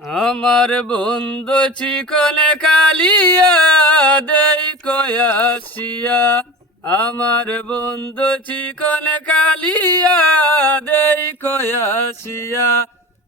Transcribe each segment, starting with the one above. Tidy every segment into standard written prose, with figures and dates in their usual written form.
আমার বন্ধু চিকনে কালিয়া দেই কয়াসিয়া, আমার বন্ধু চিকনে কালিয়া দেই কয়াসিয়া।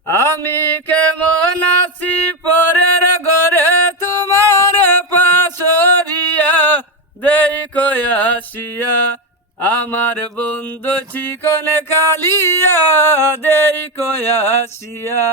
আমি কেমন আছি পরের ঘরে তোমার পাশরিয়া দেই কয়াসিয়া। আমার বন্ধু চিকনে কালিয়া দেই কয়াসিয়া,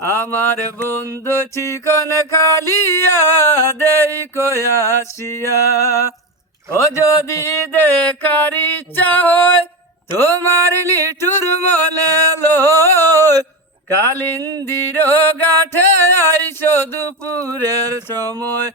আমার বন্ধু চিকন কালিয়া দেই কয়াসিয়া। ও যদি দেখার ইচ্ছা হয় তোমার নিঠুর মনে লয়, কালিন্দির গাঠে আইসো দুপুরের সময়।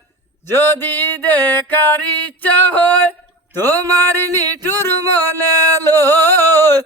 যদি দেখার ইচ্ছা হয় তোমার নিঠুর মনে লয়,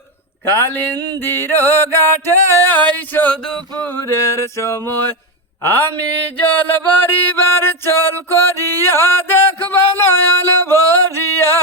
কালিন্দির গাঠে আইসো দুপুরের সময়। আমি জল বরিবার চল করিয়া দেখব নয়ন ভরিয়া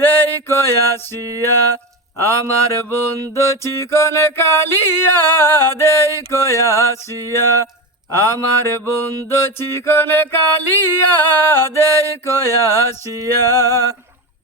দেই কয়াসিয়া। আমার বন্ধু চিকন কালিয়া দেই কয়াসিয়া, আমার বন্ধু চিকন কালিয়া দেই কয়াসিয়া।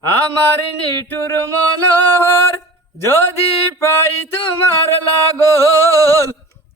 আমার নিঠুর মনোহর যদি পাই তোমার লাগল,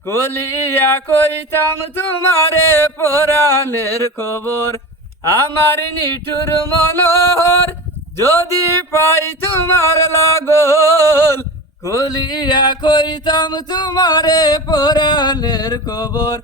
কলিয়া কইতাম তোমারে পরাণের খবর। আমার নিঠুর মনোহর যদি পাই তোমার লাগল, কলিয়া কইতাম তোমারে পরাণের খবর।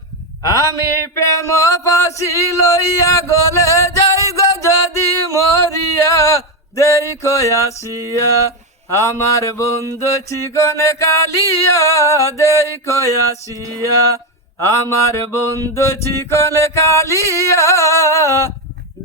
আমি প্রেম ফাঁসি লইয়া গলে যাই গো যদি মরিয়া দেই কয়াসিয়া। আমার বন্ধু চিকন কালিয়া দেই কয়াসিয়া, আমার বন্ধু চিকন কালিয়া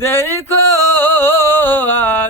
দেই কয়াসিয়া।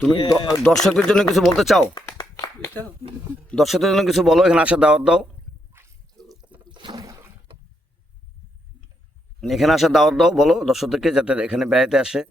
তুমি দর্শকদের জন্য কিছু বলতে চাও? দর্শকদের জন্য কিছু বলো, এখানে আসার দাওয়াত দাও। এখানে আসার দাওয়াত দাও, বলো দর্শকদেরকে যাতে এখানে বেড়াতে আসে।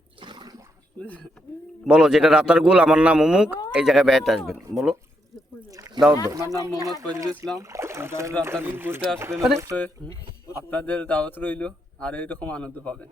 বলো যেটা রাতারগুল, আমার নাম অমুক, এই জায়গায় বেড়াতে আসবেন, বলো দাওয়াত দাও। আমার নাম মোহাম্মদ ফরিদুল ইসলাম। রাতারগুল ঘুরতে আসবেন, অবশ্যই আপনাদের দাওয়াত রইল, আর এইরকম আনন্দ পাবেন।